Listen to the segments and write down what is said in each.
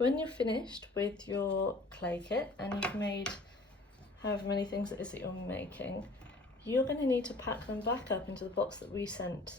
When you're finished with your clay kit and you've made however many things it is that you're making, you're going to need to pack them back up into the box that we sent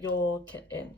your kit in.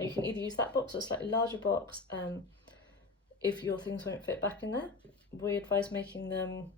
You can either use that box or a slightly larger box if your things won't fit back in there. We advise making them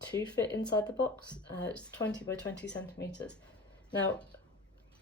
to fit inside the box. It's 20 by 20 centimetres. Now,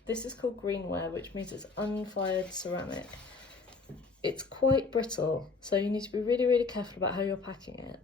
this is called greenware, which means it's unfired ceramic. It's quite brittle, so you need to be really, really careful about how you're packing it.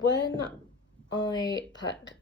When I pack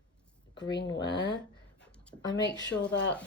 greenware, I make sure that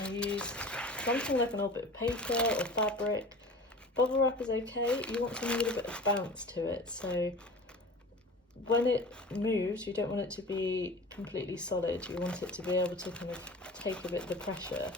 I use something like an old bit of paper or fabric. Bubble wrap is okay. You want something with a bit of bounce to it, so when it moves, you don't want it to be completely solid. You want it to be able to kind of take a bit of the pressure.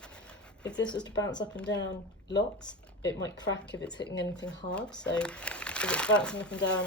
If this was to bounce up and down lots, it might crack if it's hitting anything hard. So if it's bouncing up and down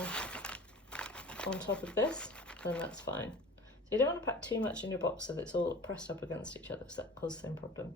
on top of this, then that's fine. So you don't want to pack too much in your box so that it's all pressed up against each other, because that causes the same problem.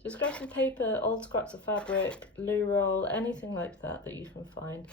Just grab some paper, old scraps of fabric, loo roll, anything like that that you can find.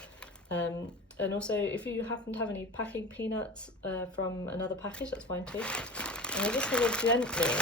And also, if you happen to have any packing peanuts from another package, that's fine too. And I just want to gently,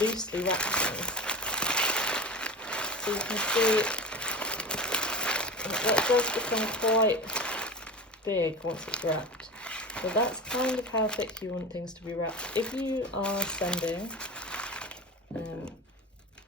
loosely wrap things. So you can see that does become quite big once it's wrapped. So that's kind of how thick you want things to be wrapped. If you are sending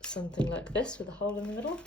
something like this with a hole in the middle,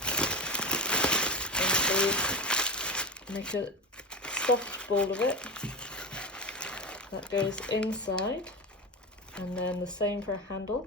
then so make a soft ball of it that goes inside, and then the same for a handle.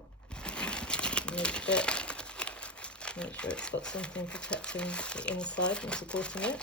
Make sure it's got something protecting the inside and supporting it,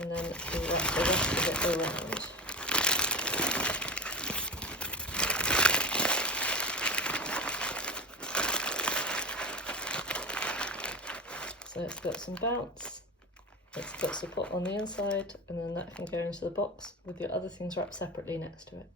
and then we wrap the rest of it around. So it's got some bounce, it's got support on the inside, and then that can go into the box with your other things wrapped separately next to it.